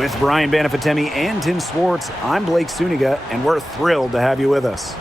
With Brian Banafitemi and Tim Swartz, I'm Blake Suniga, and we're thrilled to have you with us.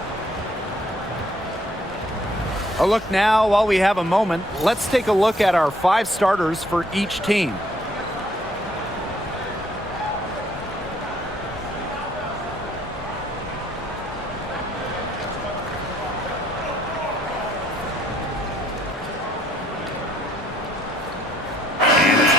A look now, while we have a moment, let's take a look at our 5 starters for each team.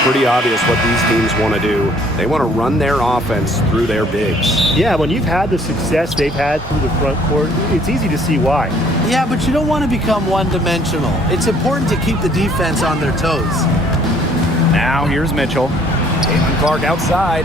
Pretty obvious what these teams want to do. They want to run their offense through their bigs. Yeah, when you've had the success they've had through the front court, it's easy to see why. Yeah, but you don't want to become one-dimensional. It's important to keep the defense on their toes. Now here's Mitchell. CaitlinClark outside.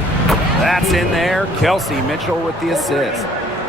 That's in there. Kelsey Mitchell with the assist.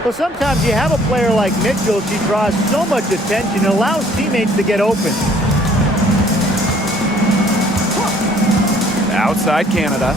Well, sometimes you have a player like Mitchell. She draws so much attention and allows teammates to get open. Outside Canada.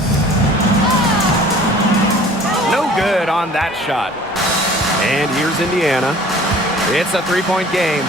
No good on that shot. And here's Indiana. It's a 3-point game.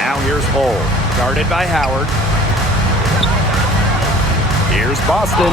Now here's Hull, guarded by Howard. Here's Boston.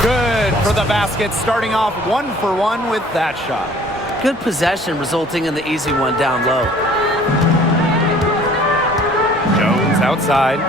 Good for the basket, starting off 1 for 1 with that shot. Good possession, resulting in the easy one down low. Jones outside.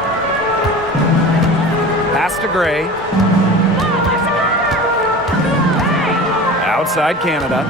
Pass to Gray. Outside Canada.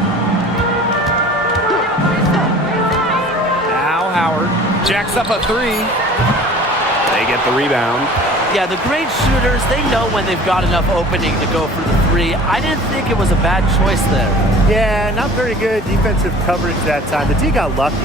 Now Howard jacks up a 3. They get the rebound. Yeah, the great shooters, they know when they've got enough opening to go for the 3. I didn't think it was a bad choice there. Yeah, not very good defensive coverage that time. The team got lucky.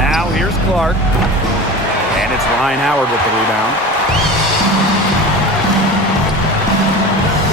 Now here's Clark. And it's Ryan Howard with the rebound.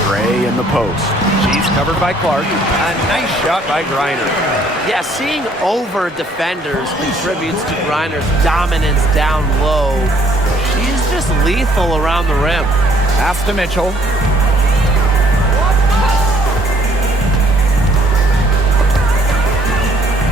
Gray in the post. She's covered by Clark. A nice shot by Griner. Yeah, seeing over defenders contributes to Griner's dominance down low. She's just lethal around the rim. Pass to Mitchell.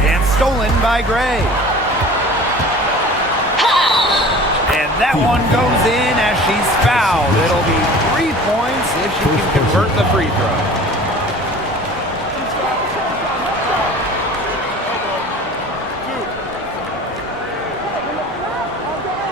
And stolen by Gray. And that one goes in as she's fouled. It'll be 3 points if she can convert the free throw.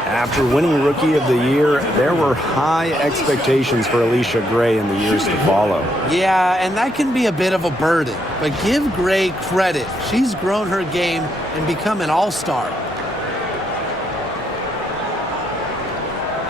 After winning Rookie of the Year, there were high expectations for Alicia Gray in the years to follow. Yeah, and that can be a bit of a burden. But give Gray credit. She's grown her game and become an all-star.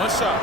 What's up?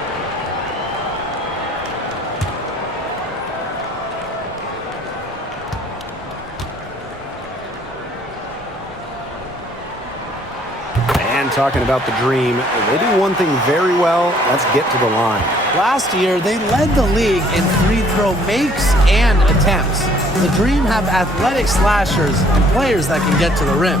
And talking about the dream, they do one thing very well. Let's get to the line. Last year, they led the league in free throw makes and attempts. The Dream have athletic slashers and players that can get to the rim.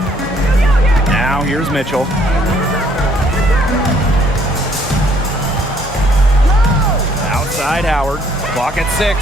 Now here's Mitchell. Outside Howard. Clock at 6.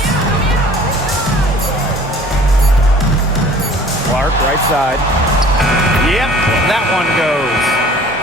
Clark right side. Yep, that one goes.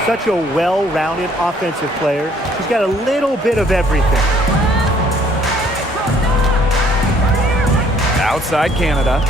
Such a well-rounded offensive player. She's got a little bit of everything. Outside Canada.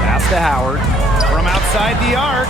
Pass to Howard. From outside the arc,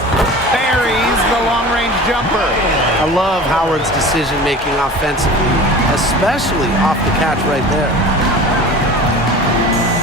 buries the long-range jumper. I love Howard's decision-making offensively, especially off the catch right there.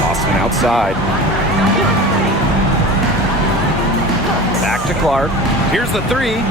Boston outside. Back to Clark. Here's the 3.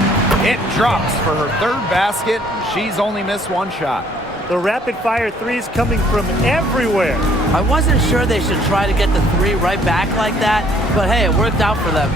It drops for her 3rd basket. She's only missed 1 shot. The rapid-fire threes coming from everywhere. I wasn't sure they should try to get the 3 right back like that, but hey, it worked out for them.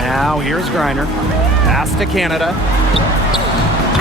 Now here's Griner. Pass to Canada.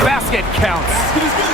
Basket counts.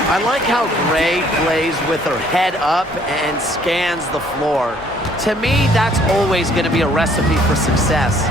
I like how Gray plays with her head up and scans the floor. To me, that's always going to be a recipe for success.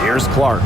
Here's Clark.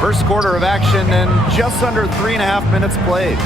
First quarter of action and just under 3.5 minutes played.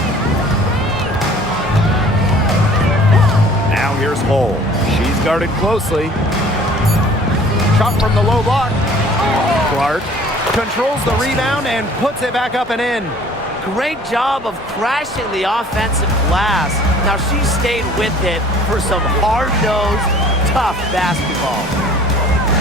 Now here's Hull. She's guarded closely. Shot from the low block. Clark controls the rebound and puts it back up and in. Great job of crashing the offensive glass. Now she stayed with it for some hard-nosed, tough basketball.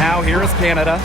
Now here's Canada.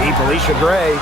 Deep Alicia Gray.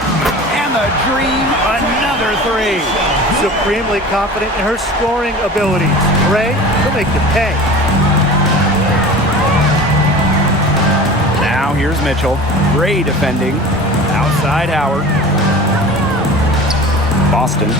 And the dream, another three. Supremely confident in her scoring abilities. Gray, she'll make you pay. Now here's Mitchell. Gray defending. Outside Howard. Boston.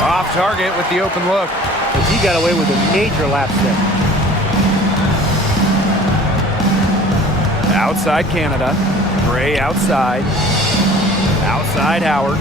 Off target with the open look. But he got away with a major lapse there. Outside Canada. Gray outside. Outside Howard.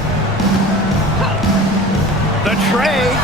The tray.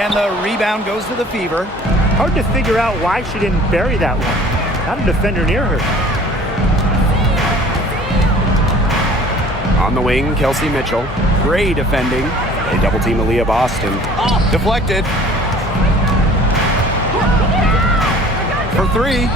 And the rebound goes to the Fever. Hard to figure out why she didn't bury that one. Not a defender near her. On the wing, Kelsey Mitchell. Gray defending. They double team Aaliyah Boston. Deflected. For three.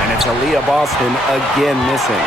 And it's Aaliyah Boston again missing.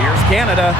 Here's Canada.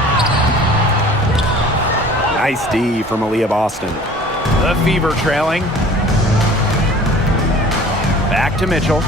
Nice D from Aaliyah Boston. The Fever trailing. Back to Mitchell.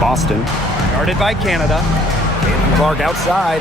Boston. Guarded by Canada. Clark outside.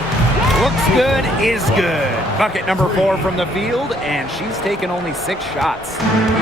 Looks good, is good. Bucket number 4 from the field, and she's taken only 6 shots.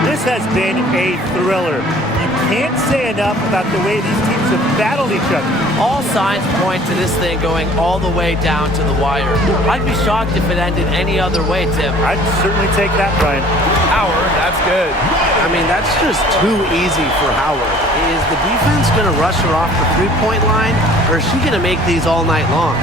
This has been a thriller. You can't say enough about the way these teams have battled each other. All signs point to this thing going all the way down to the wire. I'd be shocked if it ended any other way, Tim. I'd certainly take that, Brian. Howard, that's good. I mean, that's just too easy for Howard. Is the defense going to rush her off the three-point line, or is she going to make these all night long?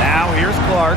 Now here's Clark.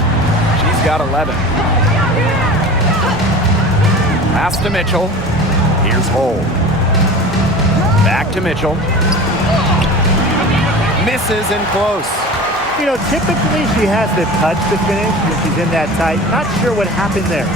She's got 11. Pass to Mitchell. Here's Hull. Back to Mitchell. Misses and close. You know, typically she has the touch to finish when she's in that tight. Not sure what happened there.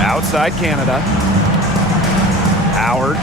Outside Canada. Howard.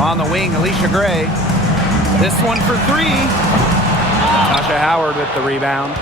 On the wing, Alicia Gray. This one for 3. Tasha Howard with the rebound.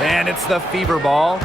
And it's the Fever ball.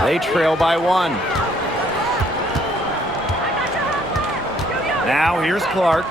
They trail by 1. Now here's Clark.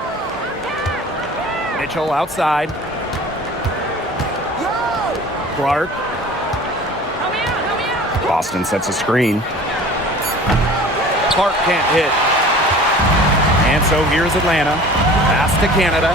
Mitchell outside. Clark. Boston sets a screen. Clark can't hit. And so here's Atlanta. Pass to Canada.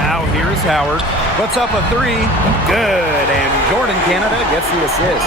Now here's Howard. Puts up a 3. Good. And Jordan Canada gets the assist.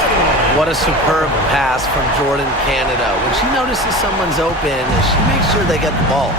What a superb pass from Jordan Canada. When she notices someone's open, she makes sure they get the ball.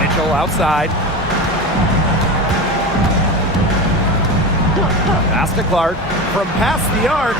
Mitchell outside. Pass to Clark from past the arc.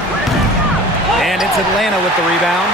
And it's Atlanta with the rebound.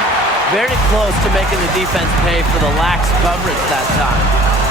Very close to making the defense pay for the lax coverage that time.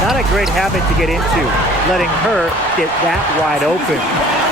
Not a great habit to get into, letting her get that wide open.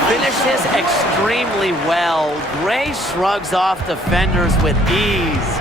Finishes extremely well. Gray shrugs off defenders with ease.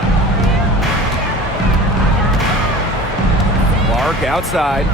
Clark outside.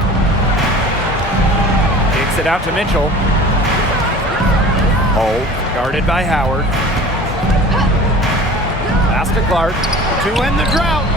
Kicks it out to Mitchell. Hull guarded by Howard. Pass to Clark to end the drought.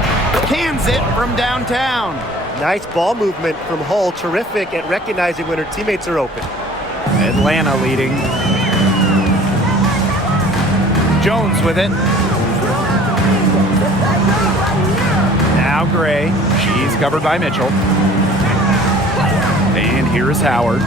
Cans it from downtown. Nice ball movement from Hull. Terrific at recognizing when her teammates are open. Atlanta leading. Jones with it. Now Gray. She's covered by Mitchell. And here is Howard.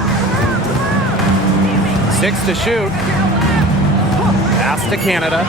6 to shoot. Pass to Canada.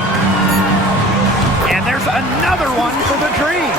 And there's another one for the Dream.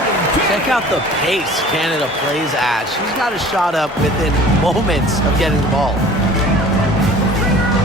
Check out the pace Canada plays at. She's got a shot up within moments of getting the ball.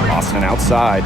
Boston outside.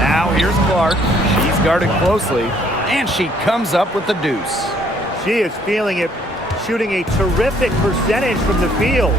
Now here's Clark. She's guarded closely. And she comes up with the deuce. She is feeling it. shooting a terrific percentage from the field.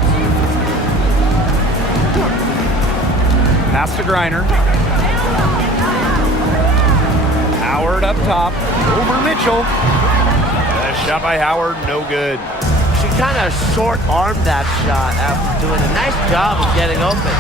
Pass to Griner. Howard up top. Over Mitchell. The shot by Howard, no good. She kind of short-armed that shot after doing a nice job of getting open.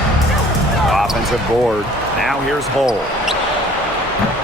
Offensive board. Now here's Hull.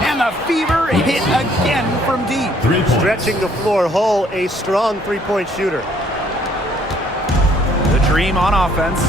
And the Fever hit again from deep. Stretching the floor, Hull, a strong three-point shooter. The Dream on offense.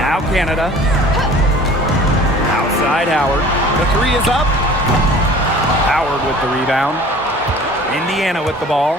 Now Canada. Outside Howard. The three is up. Howard with the rebound. Indiana with the ball.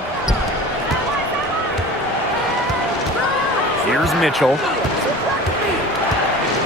Here's Mitchell.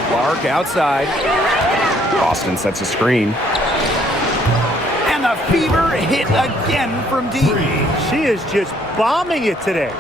Clark outside. Boston sets a screen. And the Fever hit again from deep. She is just bombing it today.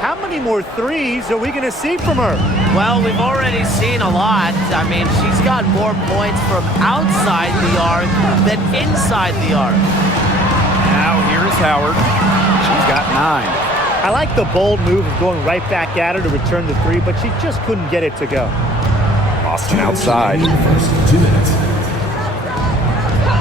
How many more threes are we going to see from her? Well, we've already seen a lot. I mean, she's got more points from outside the arc than inside the arc. Now here's Howard. She's got 9. I like the bold move of going right back at her to return the three, but she just couldn't get it to go. Boston outside.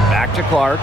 Back to Clark.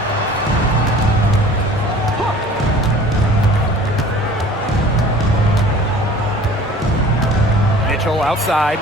Mitchell outside.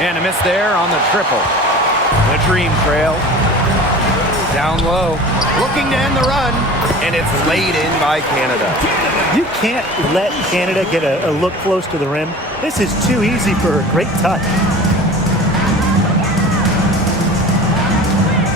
And a miss there on the triple. The Dream trail. Down low. Looking to end the run. And it's laid in by Canada. You can't let Canada get a look close to the rim. This is too easy for her. Great touch.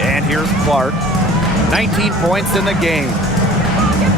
And here's Clark. 19 points in the game.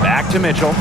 Back to Mitchell.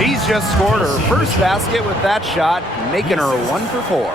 She's just scored her first basket with that shot, making her 1 for 4.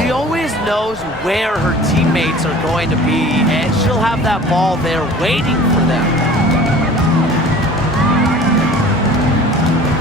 She always knows where her teammates are going to be, and she'll have that ball there waiting for them.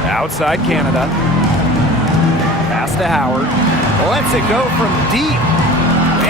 Outside Canada. Pass to Howard. Lets it go from deep.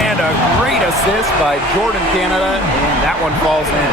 And a great assist by Jordan Canada, and that one falls in.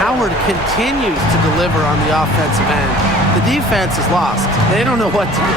Howard continues to deliver on the offensive end. The defense is lost. They don't know what to do.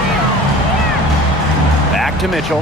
Back to Mitchell.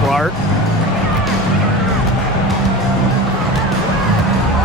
Clark.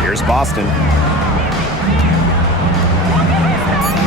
Here's Boston.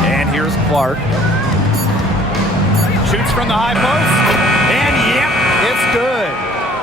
And here's Clark. Shoots from the high post. And yep, it's good.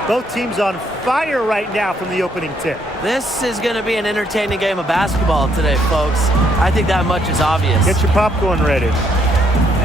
Both teams on fire right now from the opening tip. This is going to be an entertaining game of basketball today, folks. I think that much is obvious. Get your popcorn ready.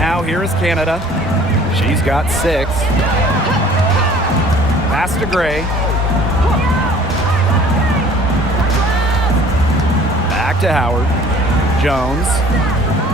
Now here is Canada. She's got 6. Pass to Gray. Back to Howard. Jones.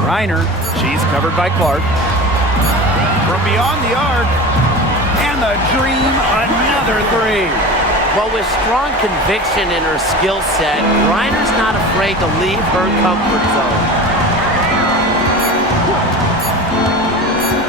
Reiner. She's covered by Clark. From beyond the arc. And the Dream, another 3. Well, with strong conviction in her skill set, Reiner's not afraid to leave her comfort zone.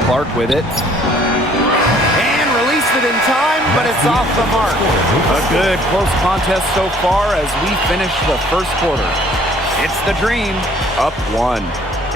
Clark with it. And released it in time, but it's off the mark. A good close contest so far as we finish the first quarter. It's the Dream, up 1.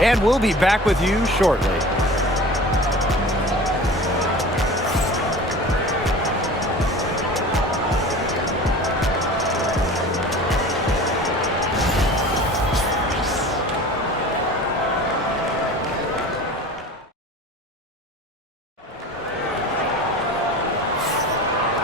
And we'll be back with you shortly.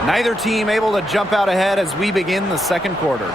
Neither team able to jump out ahead as we begin the second quarter.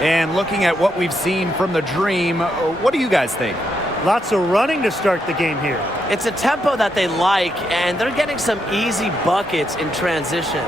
And looking at what we've seen from the Dream, what do you guys think? Lots of running to start the game here. It's a tempo that they like, and they're getting some easy buckets in transition.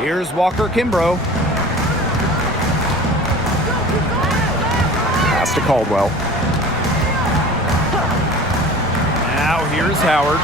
Here's Walker Kimbrough. Pass to Caldwell. Now here's Howard.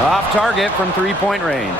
Off target from three-point range.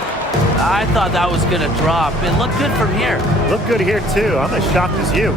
I thought that was going to drop. It looked good from here. Look good here, too. I'm as shocked as you.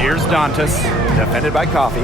Here's Dantas, defended by Coffey.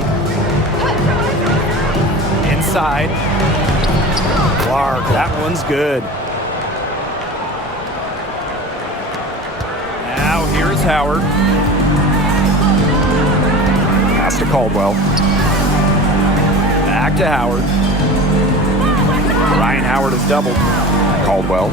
Inside. Clark, that one's good. Now here's Howard. Pass to Caldwell. Back to Howard. Ryan Howard is doubled. Caldwell.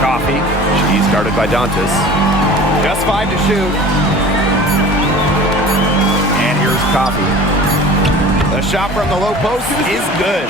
Coffee. She's guarded by Dantas. Just 5 to shoot. And here's Coffee. The shot from the low post is good.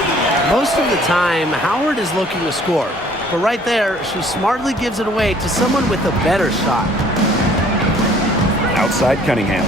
Most of the time, Howard is looking to score. But right there, she smartly gives it away to someone with a better shot. Outside Cunningham.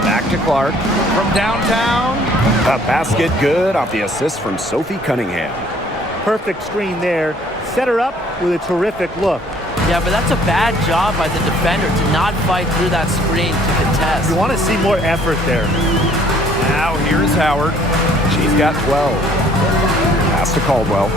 Back to Clark. From downtown. A basket good off the assist from Sophie Cunningham. Perfect screen there. Set her up with a terrific look. Yeah, but that's a bad job by the defender to not fight through that screen to contest. You want to see more effort there. Now here's Howard. She's got 12. Pass to Caldwell.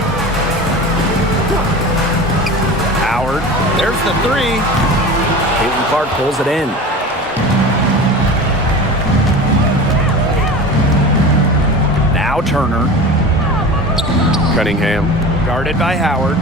Howard. There's the 3. Caitlin Clark pulls it in. Now Turner. Cunningham. Guarded by Howard.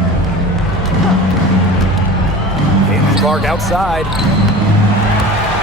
Caitlin Clark outside.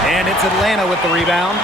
And it's Atlanta with the rebound.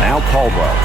Now Caldwell.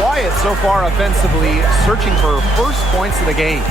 Quiet so far offensively, searching for first points of the game.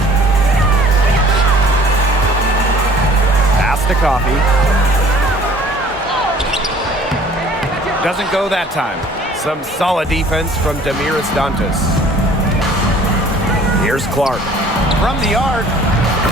Pass to Coffee. Doesn't go that time. Some solid defense from Damiris Dantas. Here's Clark. From the arc,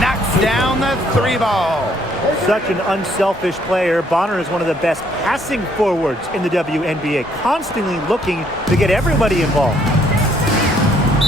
knocks down the 3 ball. Such an unselfish player. Bonner is one of the best passing forwards in the WNBA, constantly looking to get everybody involved.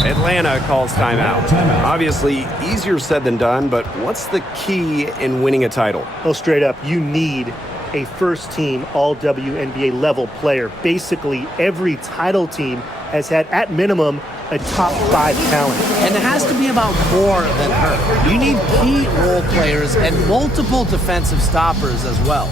Atlanta calls timeout. Obviously, easier said than done, but what's the key in winning a title? Well, straight up, you need a first-team all-WNBA level player. Basically, every title team has had, at minimum, a top 5 talent. And it has to be about more than her. You need key role players and multiple defensive stoppers as well.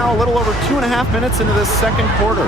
A little over 2.5 minutes into this second quarter.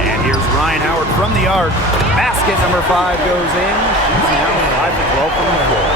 And here's Ryan Howard from the arc. Basket number 5 goes in. She's now 5 for 12 from the floor.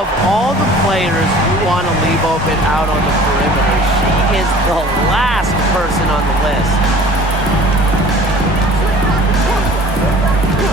Of all the players you want to leave open out on the perimeter, she is the last person on the list.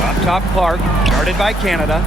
Up top, Clark, guarded by Canada.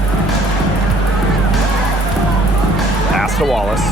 Pass to Wallace.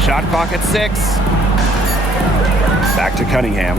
Shot clock at 6. Back to Cunningham.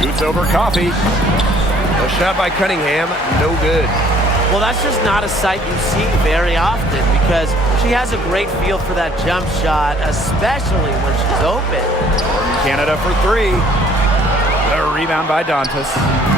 Shoots over Coffee. A shot by Cunningham, no good. Well, that's just not a sight you see very often because she has a great feel for that jump shot, especially when she's open. Canada for 3. The rebound by Dantas.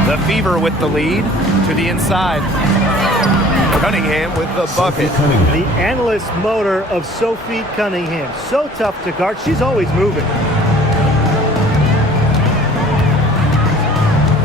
The Fever with the lead to the inside. Cunningham with the bucket. The endless motor of Sophie Cunningham. So tough to guard. She's always moving.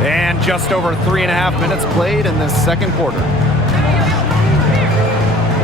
And just over 3.5 minutes played in this second quarter.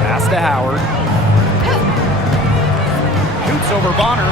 Pass to Howard. Shoots over Bonner.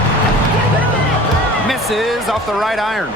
Misses off the right iron.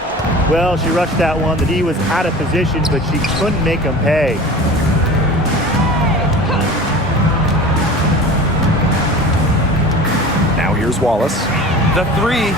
Well, she rushed that one. The D was out of position, but she couldn't make him pay. Now here's Wallace. The 3.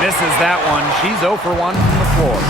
Misses that one. She's 0 for 1 from the floor.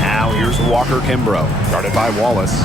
Now here's Walker Kimbrough, guarded by Wallace.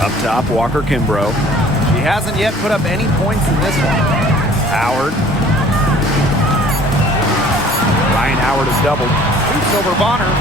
Up top, Walker Kimbrough. She hasn't yet put up any points in this one. Howard. Ryan Howard is doubled. Shoots over Bonner.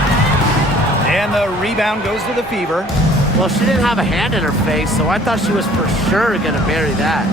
And the rebound goes to the Fever. Well, she didn't have a hand in her face, so I thought she was for sure going to bury that.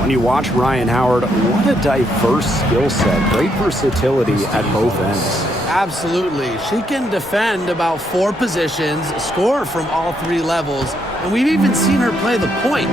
When you watch Ryan Howard, what a diverse skill set. Great versatility at both ends. Absolutely. She can defend about 4 positions, score from all 3 levels, and we've even seen her play the point.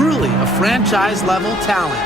Truly a franchise-level talent.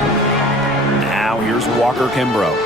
Now here's Walker Kimbrough.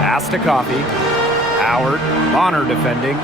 Pass to Coffey. Howard, Bonner defending.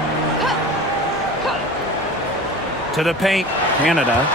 To the paint, Canada.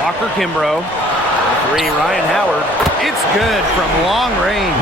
Walker Kimbrough. 3, Ryan Howard. It's good from long range.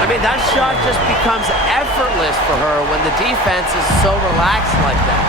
I mean, that shot just becomes effortless for her when the defense is so relaxed like that.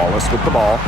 Wallace with the ball.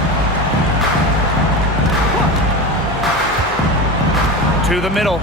To the middle.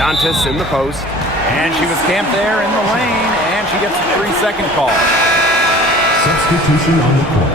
Dantas in the post. And she was camped there in the lane, and she gets a 3-second call. Substitution on the court.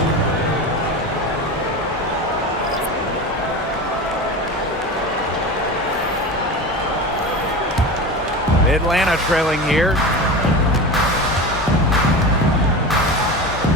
Atlanta trailing here.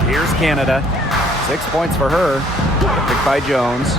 Here's Canada. 6 points for her. Picked by Jones.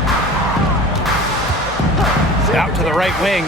Out to the right wing.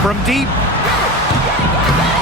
From deep.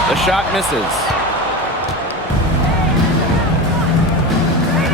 The shot misses.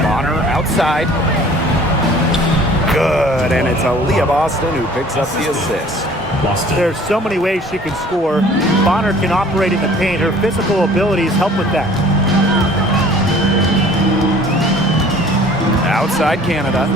Bonner outside. Good, and it's Aaliyah Boston who picks up the assist. There's so many ways she can score. Bonner can operate in the paint. Her physical abilities help with that. Outside Canada.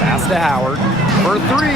Pass to Howard. For 3.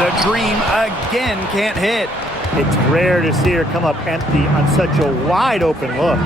The Dream again can't hit. It's rare to see her come up empty on such a wide open look.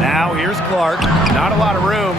Now here's Clark. Not a lot of room.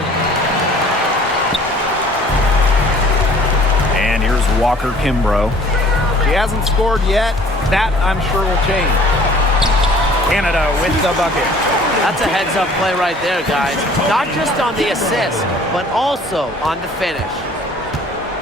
And here's Walker Kimbrough. She hasn't scored yet. That, I'm sure, will change. Canada with the bucket. That's a heads-up play right there, guys. Not just on the assist, but also on the finish.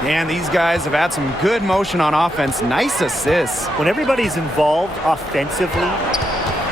And these guys have had some good motion on offense. Nice assists. When everybody's involved offensively,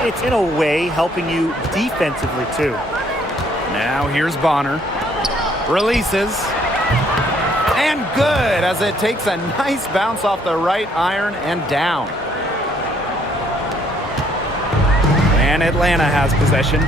it's in a way helping you defensively too. Now here's Bonner. Releases. And good as it takes a nice bounce off the right iron and down. And Atlanta has possession.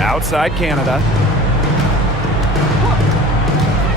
Outside Canada.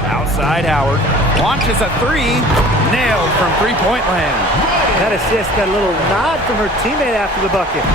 Outside Howard. Launches a 3. Nailed from three-point land. That assist got a little nod from her teammate after the bucket.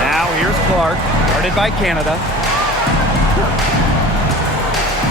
Now here's Clark. Guarded by Canada.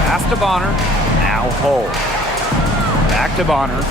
Pass to Bonner. Now Hull. Back to Bonner.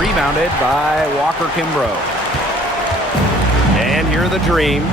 Rebounded by Walker Kimbrough. And here the Dream.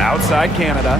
Outside Canada.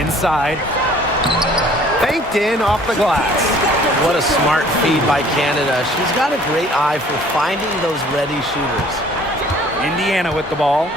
Inside. Faked in off the glass. What a smart feed by Canada. She's got a great eye for finding those ready shooters. Indiana with the ball.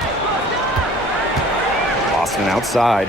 Boston outside.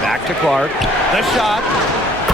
Back to Clark. The shot.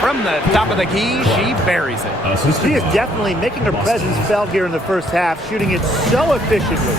From the top of the key, she buries it. She is definitely making her presence felt here in the first half, shooting it so efficiently.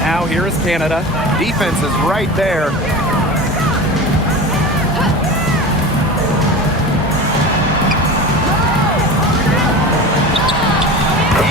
Now here is Canada. Defense is right there.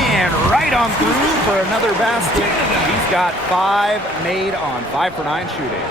And right on through for another basket. He's got 5 made on 5 for 9 shooting.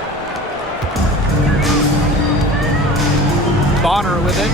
Bonner with it.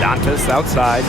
Dantas outside.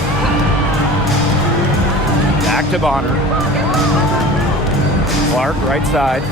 Back to Bonner. Clark right side.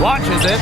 Launches it.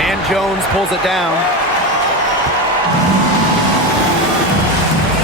And Jones pulls it down.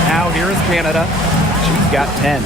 Now here is Canada. She's got 10.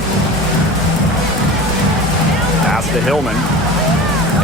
Pass to Hillman.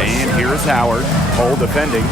And here's Howard. Hull defending.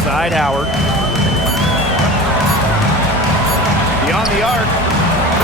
Outside Howard. Beyond the arc.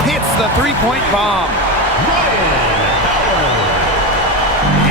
Hits the three-point bomb.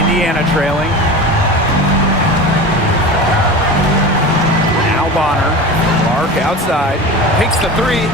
Indiana trailing. Now Bonner. Clark outside. Takes the three.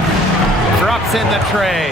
Drops in the tray.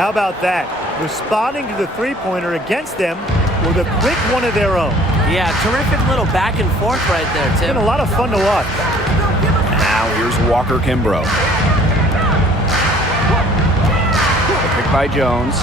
How about that? Responding to the three-pointer against them with a quick one of their own. Yeah, terrific little back and forth right there, It's been Tim. a lot of fun to watch. Now here's Walker Kimbrough. Picked by Jones.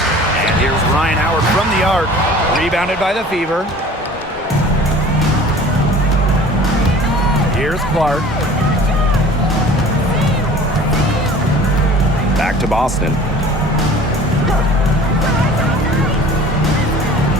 And here's Ryan Howard from the arc. Rebounded by the Fever. Here's Clark. Back to Boston.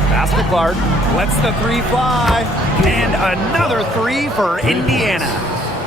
Pass to Clark. Lets the three fly. And another three for Indiana.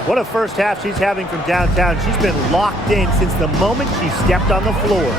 What a first half she's having from downtown. She's been locked in since the moment she stepped on the floor.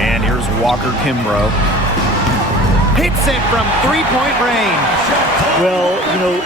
And here's Walker Kimbrough. Hits it from three-point range. Well, you know,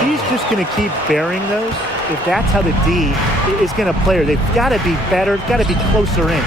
she's just going to keep burying those. If that's how the D is going to play her, they've got to be better. It's got to be closer in.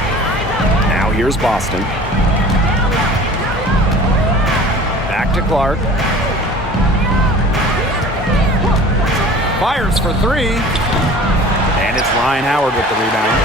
Now here's Boston. Back to Clark. Fires for three. And it's Ryan Howard with the rebound.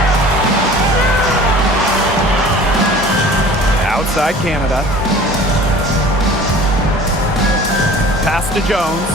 Outside Canada. Pass to Jones.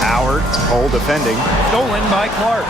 Howard, hole defending. Stolen by Clark.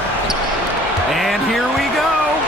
And here we go.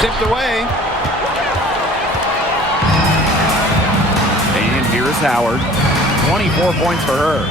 Tipped away. And here's Howard. 24 points for her.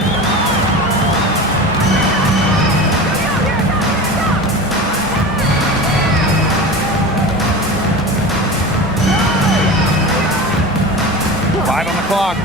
Five on the clock.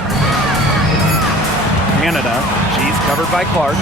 Canada. She's covered by Clark.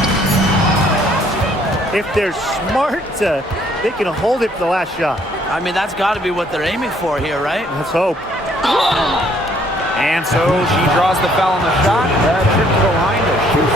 If they're smart, they can hold it for the last shot. I mean, that's got to be what they're aiming for here, right? Let's hope. And so she draws the foul on the shot. Trip to the line to shoot.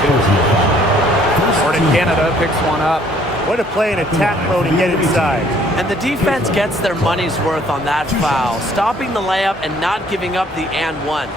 Or to Canada picks one up. Way to play in attack mode and get inside. And the defense gets their money's worth on that foul, stopping the layup and not giving up the and one.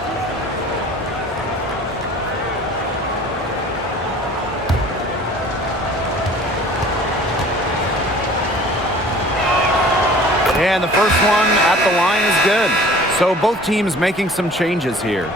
And the first one at the line is good. So both teams making some changes here.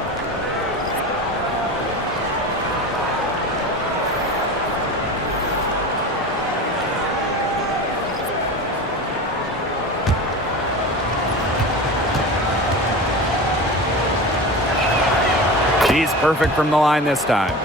She's perfect from the line this time.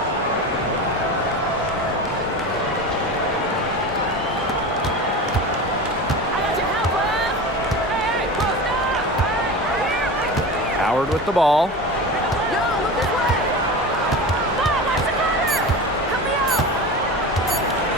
Howard with the ball.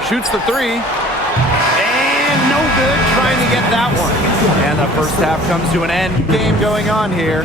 Shoots the three. And no good trying to get that one. And the first half comes to an end. Game going on here.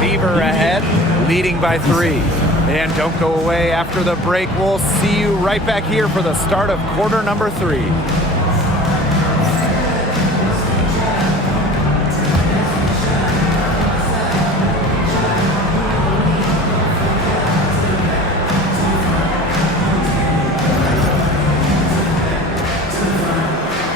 Fever ahead, leading by 3. And don't go away after the break. We'll see you right back here for the start of quarter number 3.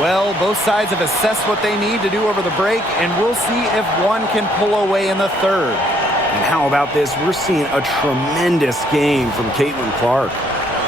Well, both sides have assessed what they need to do over the break, and we'll see if one can pull away in the third. And how about this? We're seeing a tremendous game from Clark.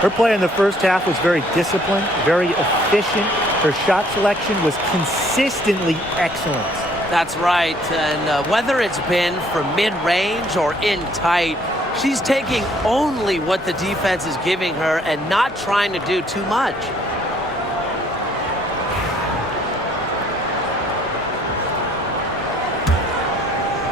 Her play in the first half was very disciplined, very efficient. Her shot selection was consistently excellent. That's right, and whether it's been from mid-range or in tight, she's taking only what the defense is giving her and not trying to do too much.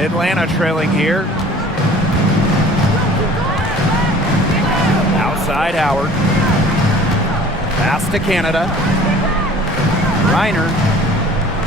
Atlanta trailing here. Outside Howard. Pass to Canada. Reiner.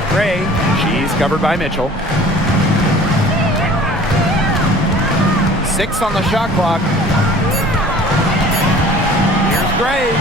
Gray. She's covered by Mitchell. 6 on the shot clock. Here's Gray.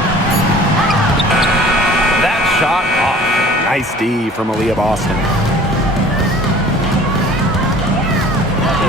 That shot off. Nice D from Aaliyah Boston.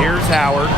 Here's Howard.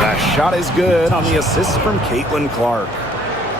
The shot is good on the assist from Clark.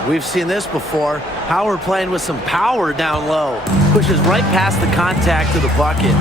We've seen this before. Howard playing with some power down low. Pushes right past the contact to the bucket.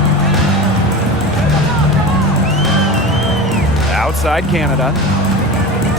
Outside Canada.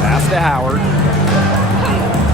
Pass to Howard.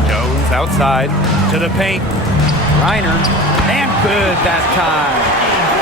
Jones outside to the paint. Reiner. And good that time.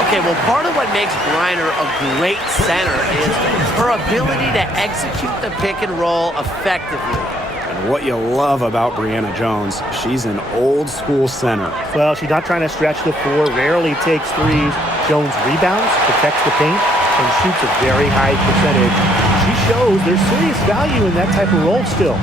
Okay, well, part of what makes Griner a great center is her ability to execute the pick and roll effectively. And what you love about Brianna Jones, she's an old school center. Well, she's not trying to stretch the floor, rarely takes threes. Jones rebounds, protects the paint, and shoots a very high percentage. She shows there's serious value in that type of role still.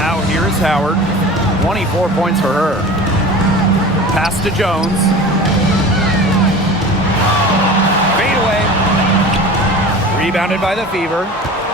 Now here's Howard. 24 points for her. Pass to Jones. Rebounded by the Fever.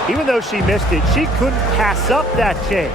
Even though she missed it, she couldn't pass up that chance.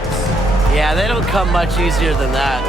Yeah, they don't come much easier than that.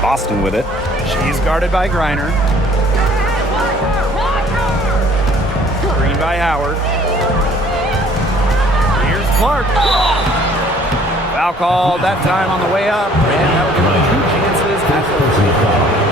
Boston with it. She's guarded by Griner. Screen by Howard. Here's Clark. Foul called that time on the way up. And that will give them 2 chances at the free throw.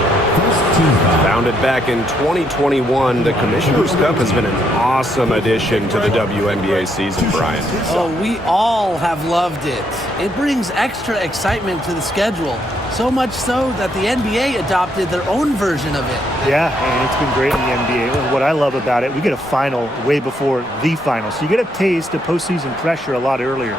Founded back in 2021, the Commissioner's Cup has been an awesome addition to the WNBA season, Brian. Oh, we all have loved it. It brings extra excitement to the schedule. So much so that the NBA adopted their own version of it. Yeah, and it's been great in the NBA. What I love about it, we get a final way before the final. So you get a taste of postseason pressure a lot earlier.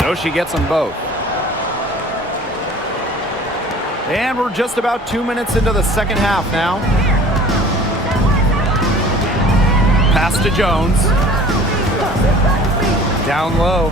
So she gets them both. And we're just about 2 minutes into the second half now. Pass to Jones. Down low.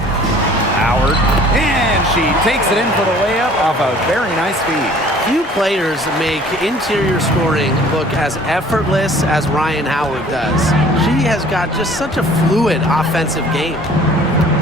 Howard. And she takes it in for the layup off a very nice feed. Few players make interior scoring look as effortless as Ryan Howard does. She has got just such a fluid offensive game.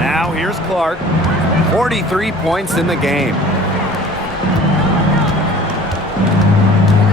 Now here's Clark. 43 points in the game.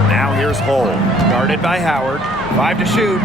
Now here's Hull. Guarded by Howard. 5 to shoot.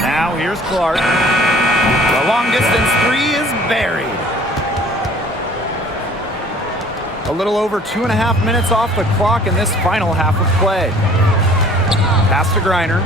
Now here's Clark. The long distance 3 is buried. A little over 2.5 minutes off the clock in this final half of play. Pass to Griner.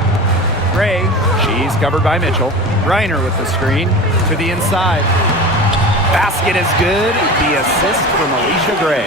Gray, she's covered by Mitchell. Griner with the screen to the inside. Basket is good. The assist from Alicia Gray.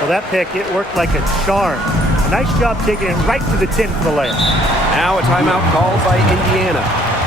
Well, that pick, it worked like a charm. A nice job taking it right to the tin for the layup. Now a timeout called by Indiana.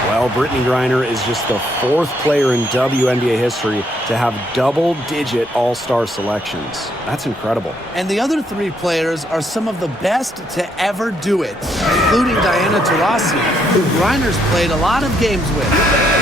Well, Brittany Griner is just the 4th player in WNBA history to have double-digit all-star selections. That's incredible. And the other 3 players are some of the best to ever do it, including Diana Taurasi, who Griner's played a lot of games with.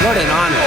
What an honor.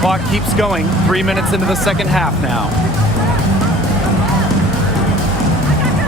Clock keeps going. 3 minutes into the second half now.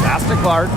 Pass to Clark.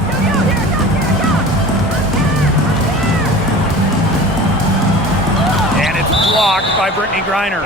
Blocked by Brittany Griner.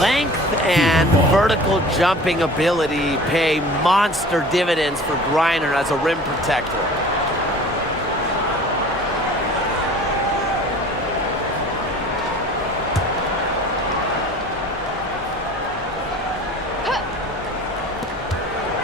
Length and vertical jumping ability pay monster dividends for Griner as a rim protector.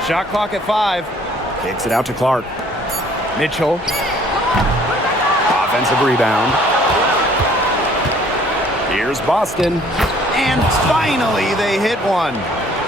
Shot clock at 5. Kicks it out to Clark. Mitchell. Offensive rebound. Here's Boston. And finally, they hit one.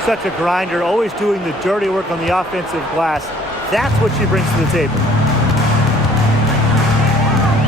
Such a grinder, always doing the dirty work on the offensive glass. That's what she brings to the table.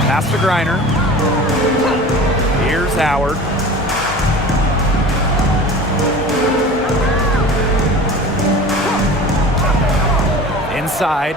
Pass to Griner. Here's Howard. Inside.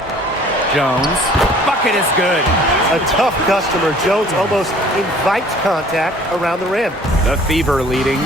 Jones. Bucket is good. A tough customer. Jones almost invites contact around the rim. The Fever leading.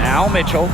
Now Mitchell.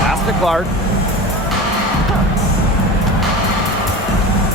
Pass to Clark.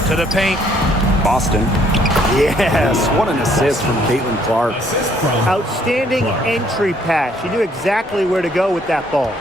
To the paint. Boston. Yes, what an assist from Clark. Outstanding entry pass. She knew exactly where to go with that ball.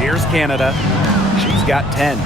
Here's Canada. She's got 10.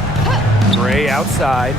Gray outside.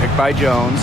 Picked by Jones.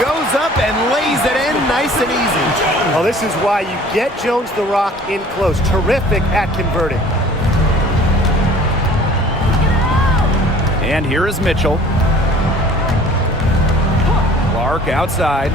Goes up and lays it in nice and easy. Well, this is why you get Jones the Rock in close. Terrific at converting. And here is Mitchell. Clark outside.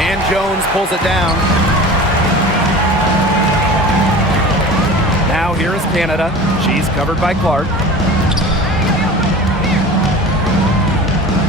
And Jones pulls it down. Now here is Canada. She's covered by Clark.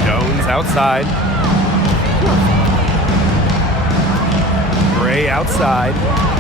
Jones outside. Gray outside.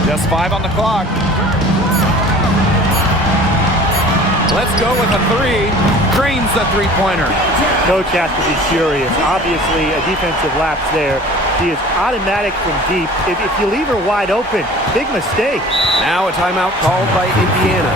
Just 5 on the clock. Let's go with a 3. Drains the three-pointer. Coach has to be furious. Obviously, a defensive lapse there. She is automatic from deep. If you leave her wide open, big mistake. Now a timeout called by Indiana.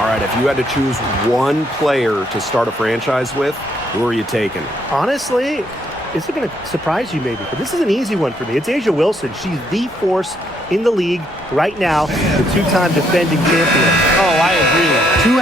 All right, if you had to choose one player to start a franchise with, who are you taking? Honestly, this is going to surprise you maybe, but this is an easy one for me. It's A'ja Wilson. She's the force in the league right now, the 2-time defending champion. Oh, I agree. 2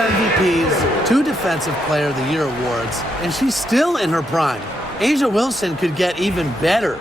MVPs, 2 Defensive Player of the Year awards, and she's still in her prime. A'ja Wilson could get even better.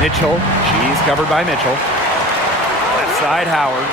Mitchell. She's covered by Mitchell. Left side, Howard.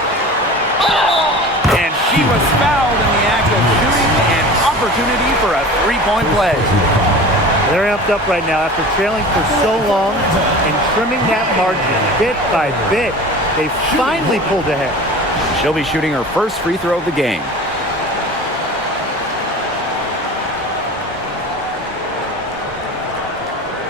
And she was fouled in the act of shooting, an opportunity for a 3-point play. They're amped up right now after trailing for so long and trimming that margin bit by bit. They finally pulled ahead. She'll be shooting her first free throw of the game.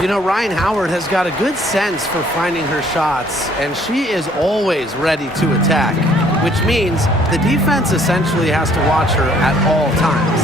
You know, Ryan Howard has got a good sense for finding her shots, and she is always ready to attack, which means the defense essentially has to watch her at all times.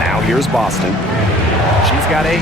Now here's Boston. She's got 8.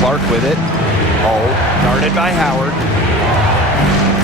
Clark with it. Oh, guarded by Howard.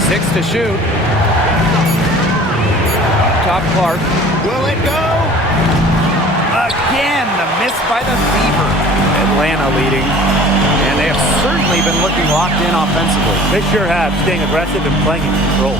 6 to shoot. Up top, Clark. Will it go? Again, the miss by the Fever. Atlanta leading. And they have certainly been looking locked in offensively. They sure have, staying aggressive and playing in control.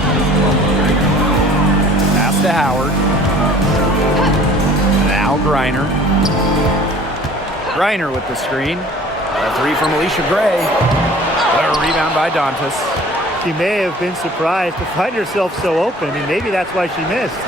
Pass to Howard. Now Griner. Griner with the screen. A 3 from Alicia Gray. What a rebound by Dantas. She may have been surprised to find herself so open. I mean, maybe that's why she missed.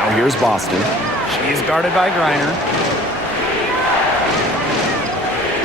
Now Now here's Boston. She's guarded by Griner.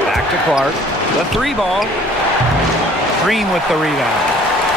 Back to Clark. The 3-ball. Green with the rebound.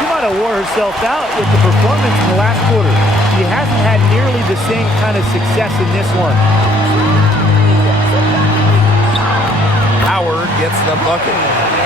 She might have wore herself out with the performance in the last quarter. She hasn't had nearly the same kind of success in this one. Howard gets the bucket.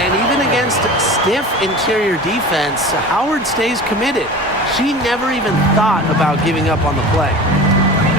And even against stiff interior defense, Howard stays committed. She never even thought about giving up on the play.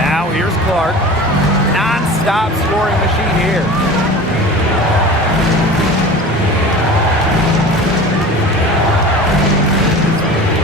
Now here's Clark. Non-stop scoring machine here.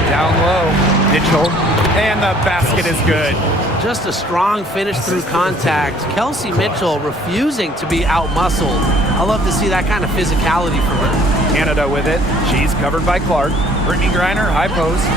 Down low. Mitchell. And the basket is good. Just a strong finish through contact. Kelsey Mitchell refusing to be out-muscled. I love to see that kind of physicality from her. Canada with it. She's covered by Clark. Brittany Griner, high post.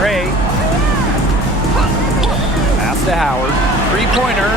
Gray. Pass to Howard. Three-pointer.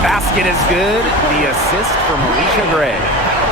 Basket is good. The assist from Alicia Gray.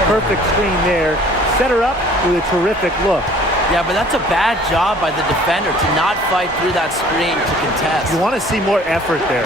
Perfect screen there. Set her up with a terrific look. Yeah, but that's a bad job by the defender to not fight through that screen to contest. You want to see more effort there.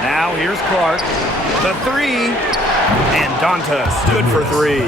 Now here's Clark. The 3. And Dantas good for 3.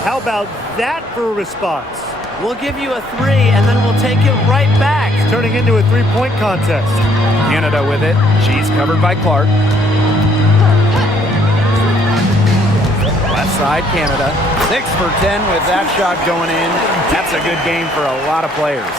How about that for a response? We'll give you a 3, and then we'll take it right back. It's turning into a three-point contest. Canada with it. She's covered by Clark. Left side, Canada. 6 for 10 with that shot going in. That's a good game for a lot of players.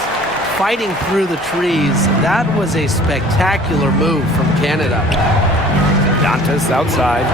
Fighting through the trees, that was a spectacular move from Canada. Dantas outside.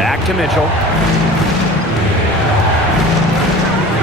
Back to Mitchell.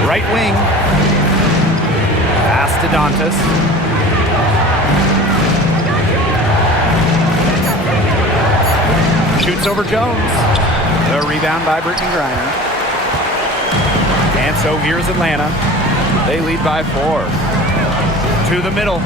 Right wing. Pass to Dantas. Shoots over Jones. The rebound by Brittany Griner. And so here's Atlanta. They lead by 4. To the middle.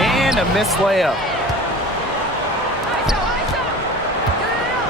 And a missed layup.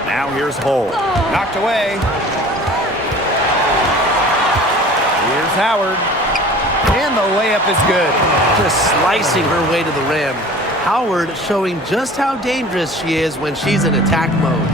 Now here's Hull. Knocked away. Here's Howard. And the layup is good. Just slicing her way to the rim. Howard showing just how dangerous she is when she's in attack mode.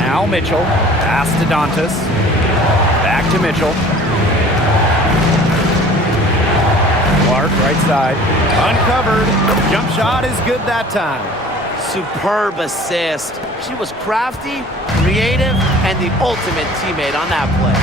Now Mitchell. Pass to Dantas. Back to Mitchell. Clark, right side. Uncovered. Jump shot is good that time. Superb assist. She was crafty, creative, and the ultimate teammate on that play.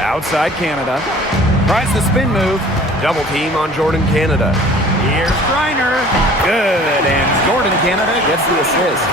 Outside Canada. Tries the spin move. Double team on Jordan Canada. Here's Griner. Good. And Jordan Canada gets the assist.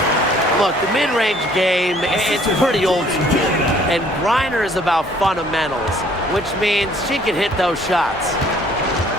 Look, the mid-range game, it's pretty old school. And Griner is about fundamentals, which means she can hit those shots.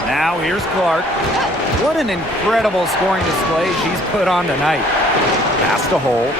Now here's Clark. What an incredible scoring display she's put on tonight. Pass to Hull.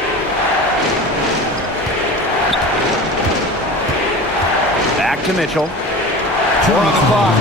Back to Mitchell. 4 on the clock.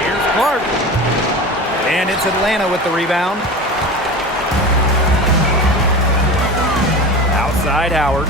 Here's Clark. And it's Atlanta with the rebound. Outside Howard.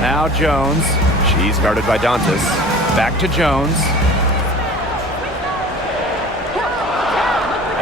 Now Jones. She's guarded by Dantas. Back to Jones.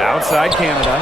Outside Canada.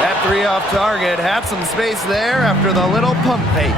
That 3 off target had some space there after the little pump fake.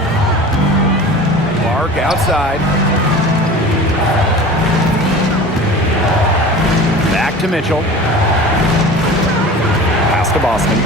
Clark outside. Back to Mitchell. Pass to Boston.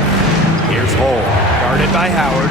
Here's Hull. Guarded by Howard.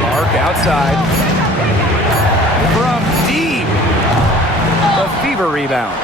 Clark outside. From deep. The Fever rebound.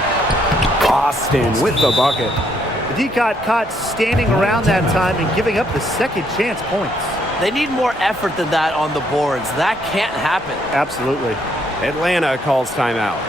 Boston with the bucket. The D got caught standing around that time and giving up the second chance points. They need more effort than that on the boards. That can't happen. Absolutely. Atlanta calls timeout.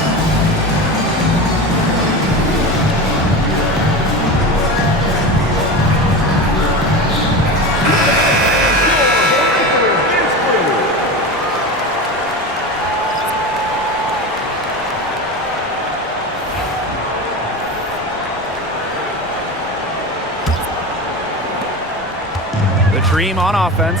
Dream on offense.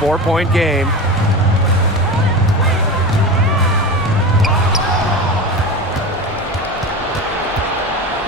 4-point game.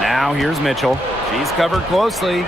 Now here's Mitchell. She's covered closely.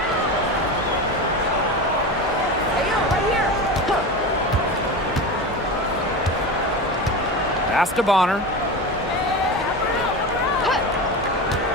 Pass to Bonner.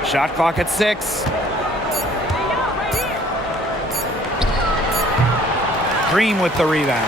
Shot clock at 6. Dream with the rebound.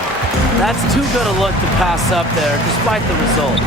That's too good a look to pass up there, despite the result.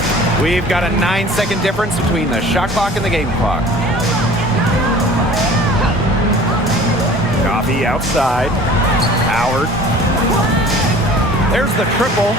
We've got a 9-second difference between the shot clock and the game clock. Coffee outside. Howard. There's the triple.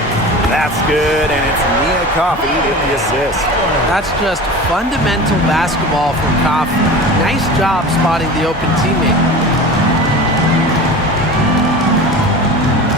That's good, and it's Nia Coffee with the assist. That's just fundamental basketball from Coffee. Nice job spotting the open teammate.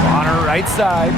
Bonner right side.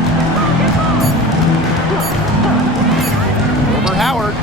Over Howard.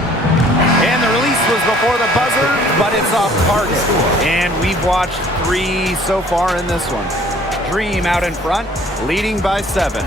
And the release was before the buzzer, but it's off target. And we've watched 3 so far in this one. Dream out in front, leading by 7.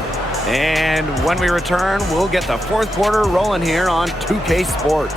And when we return, we'll get the 4th quarter rolling here on 2K Sports.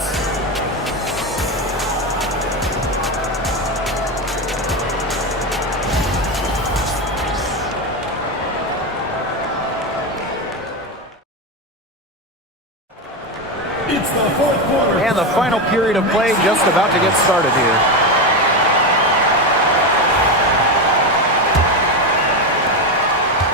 It's the 4th quarter. And the final period of play just about to get started here.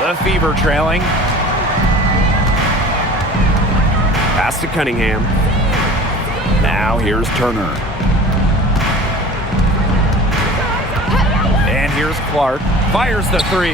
The Fever trailing. Pass to Cunningham. Now here's Turner. And here's Clark. Fires the 3.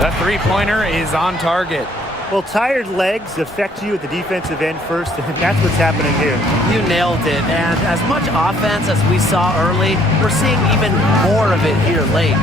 The 3-pointer is on target. Well, tired legs affect you at the defensive end first, and that's what's happening here. You nailed it. And as much offense as we saw early, we're seeing even more of it here late.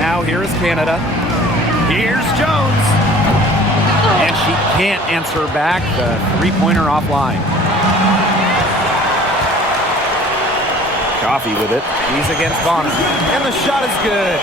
Now here's Canada. Here's Jones. And she can't answer back. The 3-pointer offline. Coffee with it. He's against Bonner. And the shot is good.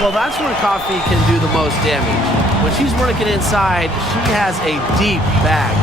Well, that's where Coffee can do the most damage. When she's working inside, she has a deep bag.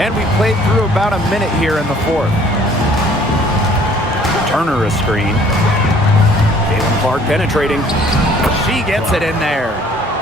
And we played through about a minute here in the 4th. Turner a screen. Clark penetrating. She gets it in there.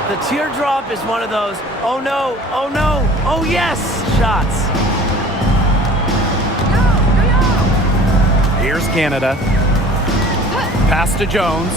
The teardrop is one of those, oh no, oh yes, shots. Here's Canada. Pass to Jones.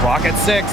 Clock at 6.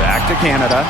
Back to Canada.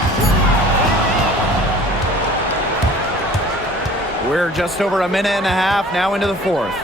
We're just over a minute and a half now into the 4th.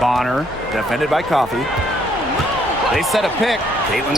Bonner, defended by Coffee. They set a pick.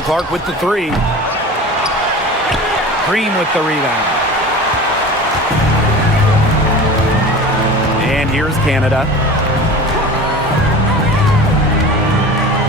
Clark with the 3. Dream with the rebound. And here's Canada.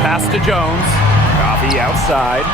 Pass to Jones. Coffee outside.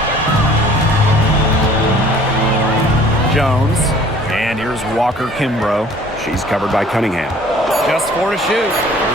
Jones. And here's Walker Kimbrough. She's covered by Cunningham. Just 4 to shoot.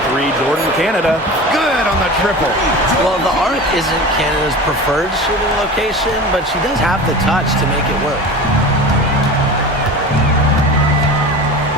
3, Jordan Canada. Good on the triple. Well, the arc isn't Canada's preferred shooting location, but she does have the touch to make it work.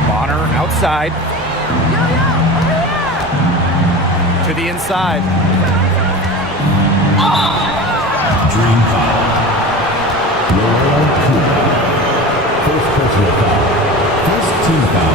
Bonner outside. To the inside. Dream foul. Laurel Kuma. First personal foul. First team foul.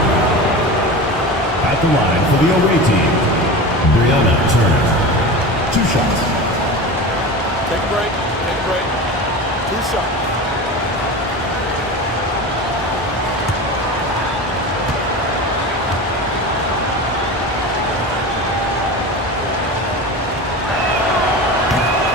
At the line for the away team, Brianna Turner. 2 shots. Take a break. 2 shots.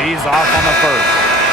He's off on the first.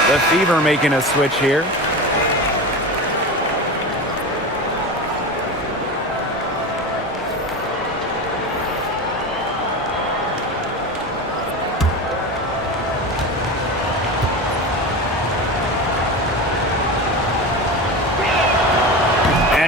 The Fever making a switch here.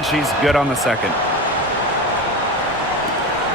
She she's good on the second.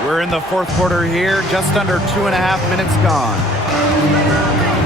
We're in the fourth quarter here, just under 2.5 minutes gone.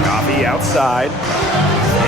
Coffee outside.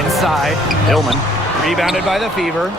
Inside. Hillman. Rebounded by the Fever.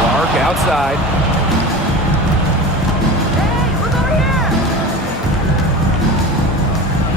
Clark outside.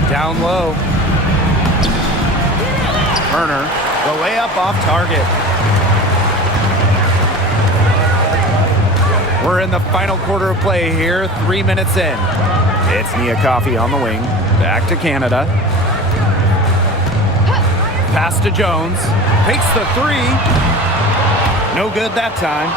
Down low. Turner. The layup off target. We're in the final quarter of play here, 3 minutes in. It's Nia Coffey on the wing. Back to Canada. Pass to Jones. Takes the three. No good that time.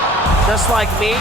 Just like me,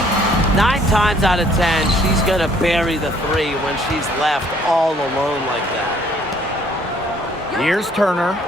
9 times out of 10, she's going to bury the three when she's left all alone like that. Here's Turner.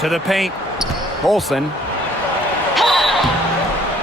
To the paint. Olsen.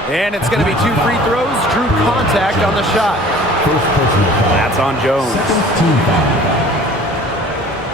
And it's going to be 2 free throws. Drew contact on the shot. First personal foul. That's on Jones. Second team foul.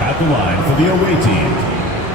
At the line for the away team,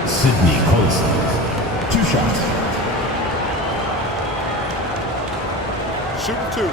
Sydney Colson. 2 shots. Shooting 2.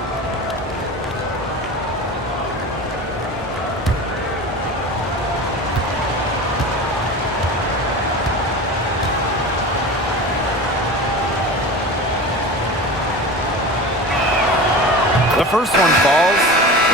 The first one falls,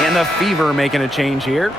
and the Fever making a change here.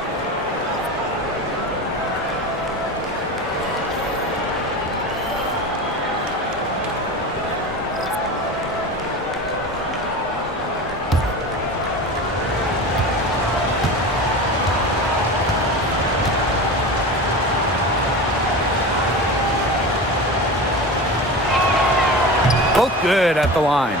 Both good at the line.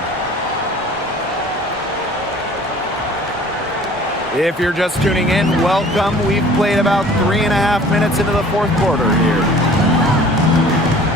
If you're just tuning in, welcome. We've played about 3.5 minutes into the fourth quarter here.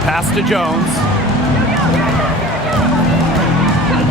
Pass to Jones.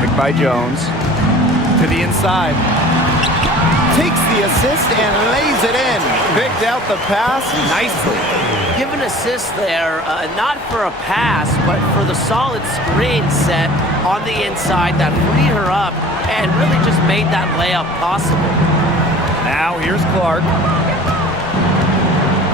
Picked by Jones. To the inside. Takes the assist and lays it in. Picked out the pass nicely. Give an assist there, not for a pass, but for the solid screen set on the inside that freed her up and really just made that layup possible. Now here's Clark.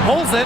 Pulls it.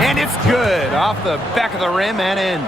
And it's good. Off the back of the rim and in.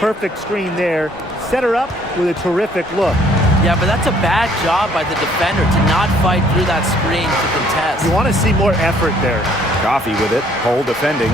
Perfect screen there. Set her up with a terrific look. Yeah, but that's a bad job by the defender to not fight through that screen to contest. You want to see more effort there. Coffey with it. Pole defending.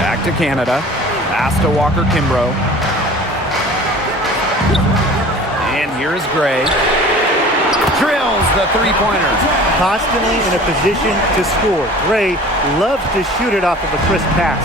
Back to Canada. Pass to Walker Kimbrough. And here's Gray. Drills the three-pointer. Constantly in a position to score. Gray loves to shoot it off of a crisp pass.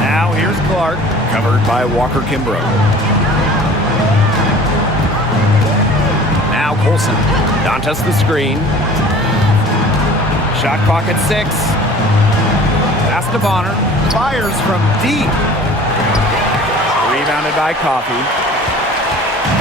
Now here's Clark, covered by Walker Kimbrough. Now Colson. Dantes the screen. Shot clock at 6. Pass to Bonner. Fires from deep. Rebounded by Coffey.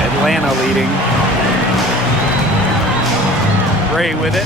Atlanta leading. Gray with it.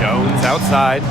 Jones outside.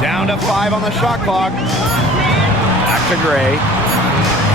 Down to 5 on the shot clock. Back to Gray.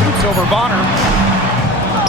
Shoots over Bonner.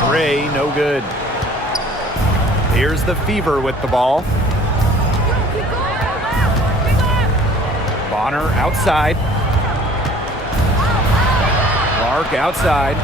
Gray, no good. Here's the Fever with the ball. Bonner outside. Clark outside.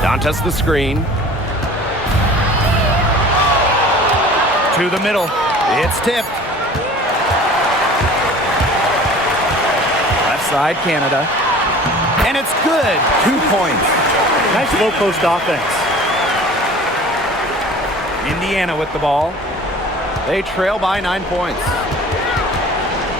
Dantes the screen. To the middle. It's tipped. Left side, Canada. And it's good. 2 points. Nice low post offense. Indiana with the ball. They trail by 9 points.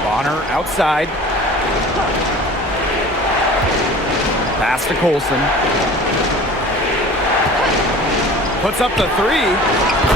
Bonner outside. Pass to Colson. Puts up the 3.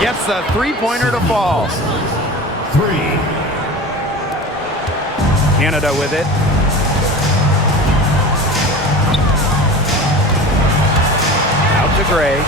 Gets the three-pointer to fall. 3. Canada with it. Out to Gray.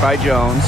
by Jones.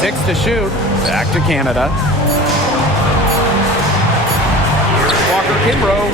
6 to shoot. Back to Canada. Here's Walker Kimbrough.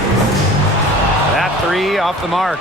That 3 off the mark.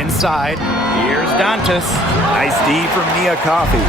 Inside. Here's Dantas. Nice D from Mia Coffey.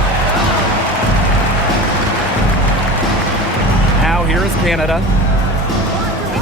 Now here's Canada.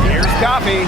Here's Coffey.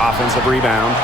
Offensive rebound.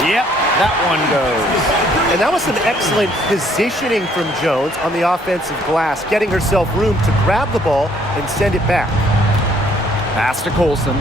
Yep, that one goes. And that was some excellent positioning from Jones on the offensive glass, getting herself room to grab the ball and send it back. Pass to Colson.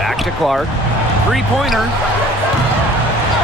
Back to Clark. Three-pointer.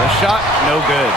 The shot, no good.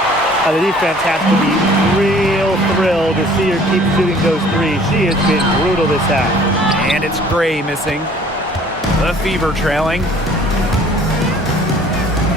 The defense has to be real thrilled to see her keep shooting those threes. She has been brutal this half. And it's Gray missing. The Fever trailing.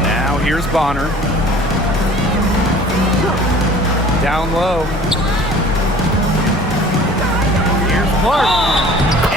Now here's Bonner. Down low. Here's Clark.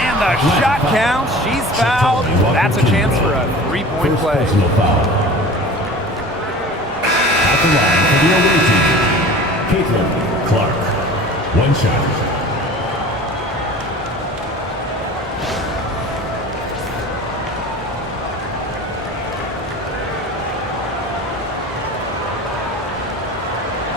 And the shot counts. She's fouled. That's a chance for a three-point play. Personal foul. At the line for the away team, Clark. One shot.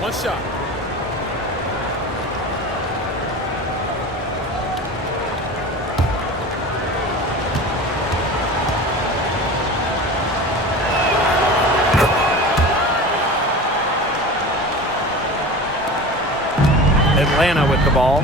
One shot. Atlanta with the ball.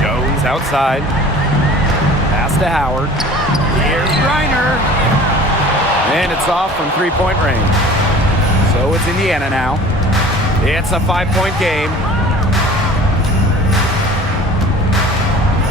Jones outside. Pass to Howard. Here's Griner. And it's off from three-point range. So it's Indiana now. It's a 5-point game.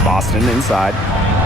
Boston inside.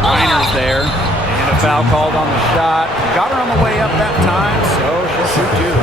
Griner's there. And a foul called on the shot. Got her on the way up that time, so she'll shoot two.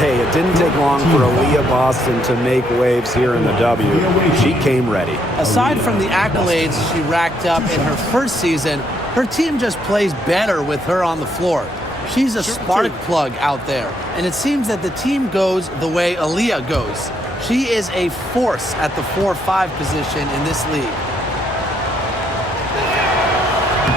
Hey, it didn't take long for Aaliyah Boston to make waves here in the W. She came ready. Aside from the accolades she racked up in her first season, her team just plays better with her on the floor. She's a spark plug out there, and it seems that the team goes the way Aaliyah goes. She is a force at the 4-5 position in this league.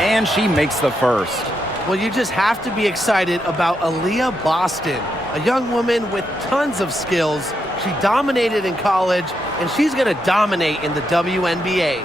And she makes the first. Well, you just have to be excited about Aaliyah Boston, a young woman with tons of skills. She dominated in college, and she's going to dominate in the WNBA.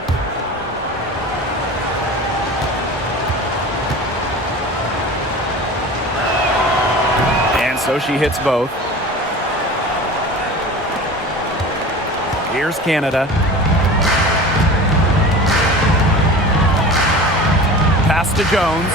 And so she hits both. Here's Canada. Pass to Jones.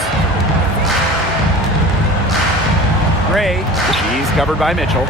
Gray. She's covered by Mitchell. And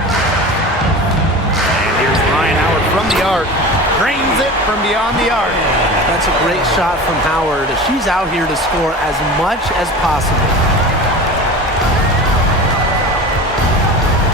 here's Ryan Howard from the arc. Drains it from beyond the arc. That's a great shot from Howard. She's out here to score as much as possible.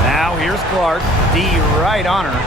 Now here's Clark. D right on her.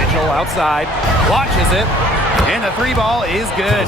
Mitchell outside. Watches it. And the three ball is good.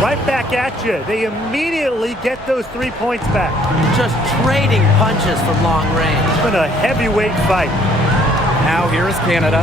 Right back at you. They immediately get those 3 points back. Just trading punches from long range. It's been a heavyweight fight. Now here's Canada.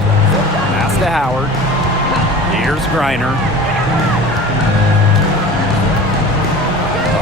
Pass to Howard. Here's Griner.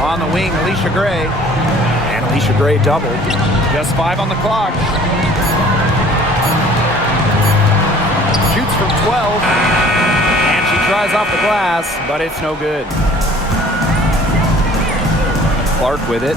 On the wing, Alicia Gray. And Alicia Gray doubled. Just 5 on the clock. Shoots from 12. Tries off the glass, but it's no good. Clark with it.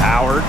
Howard.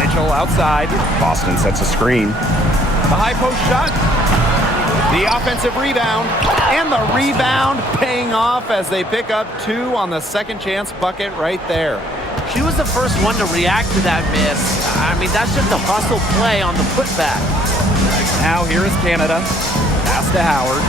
Mitchell outside. Boston sets a screen. The high post shot. The offensive rebound. And the rebound paying off as they pick up 2 on the second chance bucket right there. She was the first one to react to that miss. I mean, that's just a hustle play on the putback. Now here is Canada. Pass to Howard.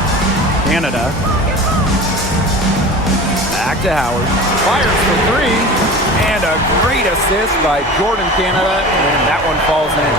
Canada. Back to Howard. Fires for 3. And a great assist by Jordan Canada, and that one falls in.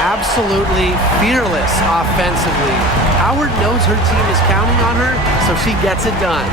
Absolutely fearless offensively. Howard knows her team is counting on her, so she gets it done.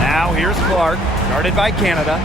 Now here's Clark, guarded by Canada.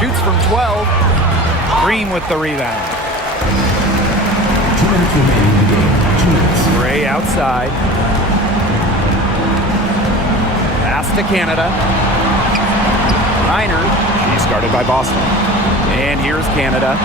Shoots from 12. Green with the rebound. 2 minutes remaining in the game. 2 minutes. Gray outside. Pass to Canada. Reiner. She's guarded by Boston. And here's Canada.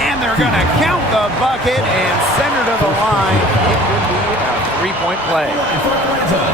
And they're going to count the bucket and send her to the line. It would be a three-point play. For Atlanta,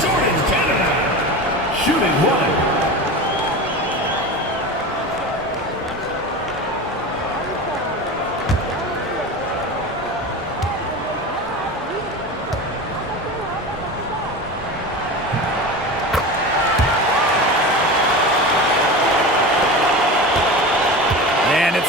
Jordan Canada, shooting 1.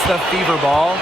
The fever ball.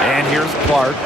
And here's Clark.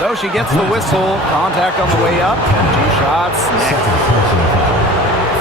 So she gets the whistle. Contact on the way up. And 2 shots.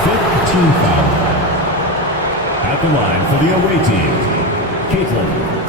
Fifth team foul. At the line for the away team,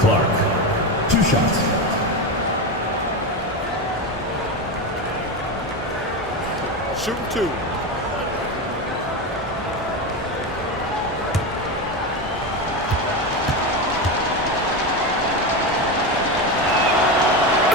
Clark. 2 shots. Shooting 2.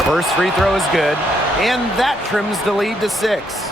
First free throw is good. And that trims the lead to 6.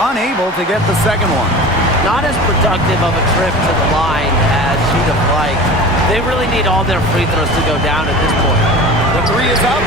Unable to get the second one. Not as productive of a trip to the line as she'd have liked. They really need all their free throws to go down at this point. The 3 is up.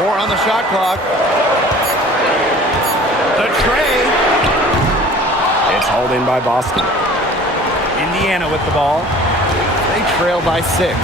Four on the shot clock. The tray. It's hauled in by Boston. Indiana with the ball. They trail by 6.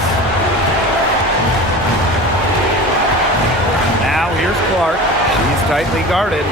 Now here's Clark. She's tightly guarded.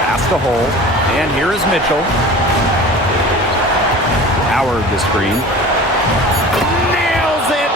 Pass to Hole. And here is Mitchell. Howard the screen. Nails it!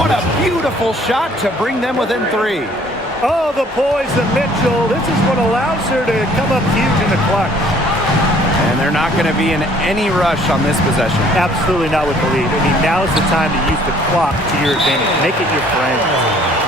What a beautiful shot to bring them within 3. Oh, the poise of Mitchell. This is what allows her to come up huge in the clutch. And they're not going to be in any rush on this possession. Absolutely not with the lead. I mean, now is the time to use the clock to your advantage. Make it your friend.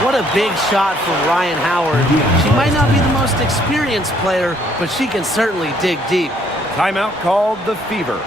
What a big shot from Ryan Howard. She might not be the most experienced player, but she can certainly dig deep. Timeout called the Fever.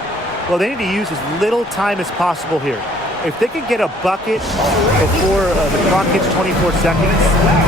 Well, they need to use as little time as possible here. If they can get a bucket before the clock hits 24 seconds,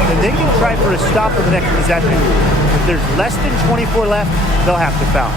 then they can try for a stop on the next possession. If there's less than 24 left, they'll have to foul.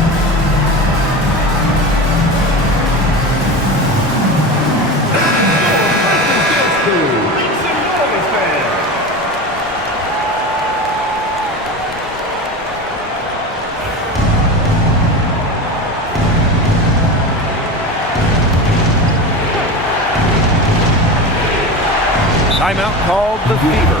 Timeout called the Fever.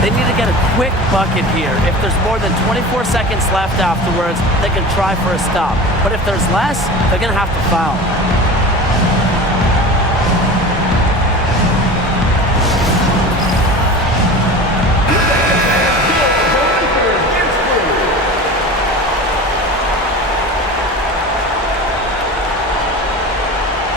They need to get a quick bucket here. If there's more than 24 seconds left afterwards, they can try for a stop. But if there's less, they're going to have to foul.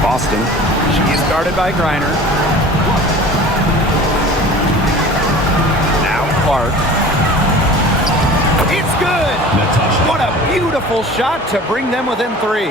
Boston. She's guarded by Griner. Now Clark. It's good! What a beautiful beautiful shot to bring them within 3.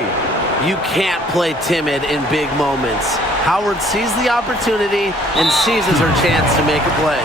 You can't play timid in big moments. Howard sees the opportunity and seizes her chance to make a play.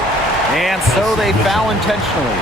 And so they foul intentionally.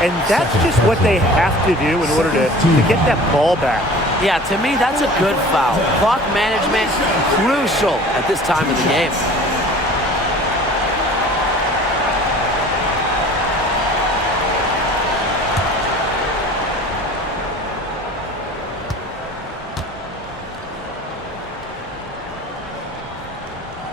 And that's just what they have to do in order to get that ball back. Yeah, to me, that's a good foul. Clock management, crucial at this time of the game.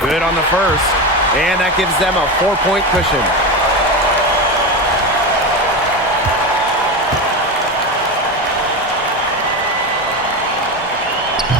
Good on the first, and that gives them a 4-point cushion.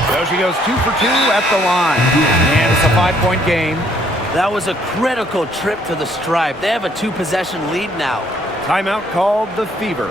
So she goes 2 for 2 at the line, and it's a 5-point game. That was a critical trip to the stripe. They have a 2-possession lead now. Timeout called the Fever.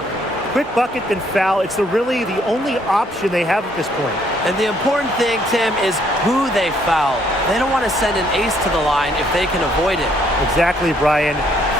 Quick bucket, then foul. It's really the only option they have at this point. And the important thing, Tim, is who they foul. They don't want to send an ace to the line if they can avoid it. Exactly, Brian.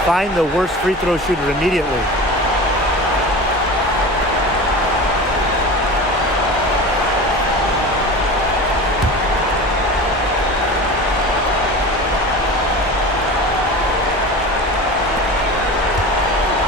Find the worst free throw shooter immediately.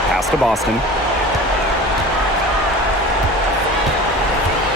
Pass to Boston.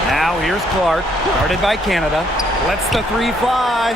Now here's Clark, guarded by Canada. Lets the 3 fly.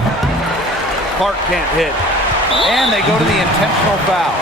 Clark can't hit. And they go to the intentional foul.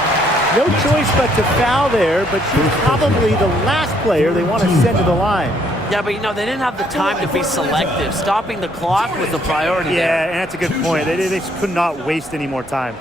No choice but to foul there, but she's probably the last player they want to send to the line. Yeah, but they didn't have the time to be selective. Stopping the clock was the priority there. Yeah, and that's a good point. They just could not waste any more time.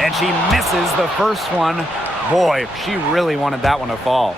And she misses the first one. Boy, she really wanted that one to fall.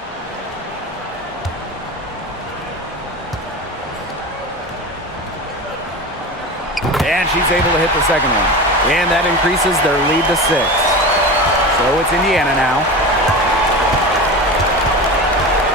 And she's able to hit the second one. And that increases their lead to 6. So it's Indiana now.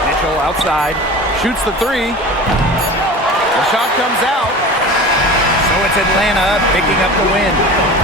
Mitchell outside. Shoots the 3. The shot comes out. So it's Atlanta picking up the win.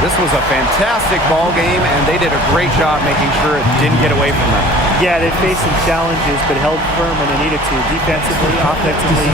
This was a fantastic ball game, and they did a great job making sure it didn't get away from them. Yeah, they faced some challenges, but held firm when they needed to. Defensively, offensively,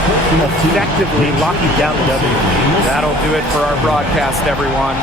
effectively locking down the W. That'll do it for our broadcast, everyone.